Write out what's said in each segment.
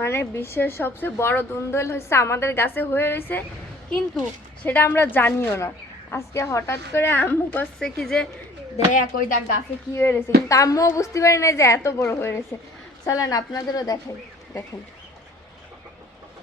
মানে বিশ্বের সবচেয়ে বড় দুন্দুল হচ্ছে আমাদের গাছে হয়ে রয়েছে, কিন্তু সেটা আমরা জানিও না। আজকে হঠাৎ করে আম্মু করছে কি যে দেখ ওই দেখ গাছে কি হয়ে রয়েছে, কিন্তু আম্মুও বুঝতে পারি না যে এত বড় হয়ে রয়েছে। চলেন আপনাদেরও দেখাই। দেখেন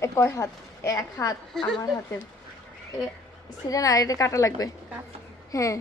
এ কয় হাত, এক হাত আমার হাতের। সেটা না, এটা কাটা লাগবে। হ্যাঁ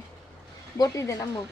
বটি দেন আম্মু।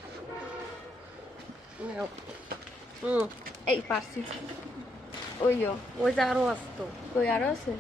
এই পারছি। ওইও ওই যে আরো আসতো। কই আরো আছে?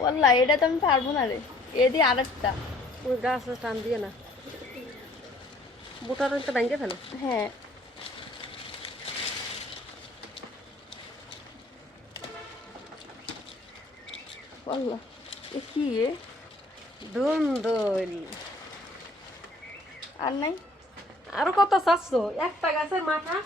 ওয়াল্লাহ এটা তো আমি পারবো না রে। এদি আরেকটা। ওই গাছ টান দিয়ে না, বুটার তো ভেঙে ফেলো। হ্যাঁ ওয়াল্লাহ এ কি এ? দুন্দুল। আর নাই? আরো কত চাচ্ছো? একটা গাছের মাথা।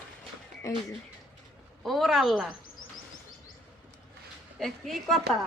এই যে ওর আল্লাহ, এ কি কথা!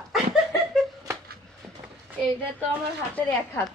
এইটা তো আমার হাতের এক হাত।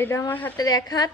এটা আমার হাতের এক হাত।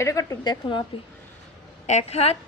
এটা কটুক দেখুন আপনি, এক হাত।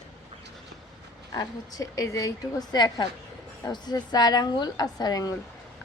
আর হচ্ছে এই যে এইটুকু হচ্ছে এক হাত, তা হচ্ছে 4 আঙ্গুল আর 4 আঙ্গুল,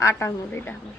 8 আঙ্গুল এটা আমার।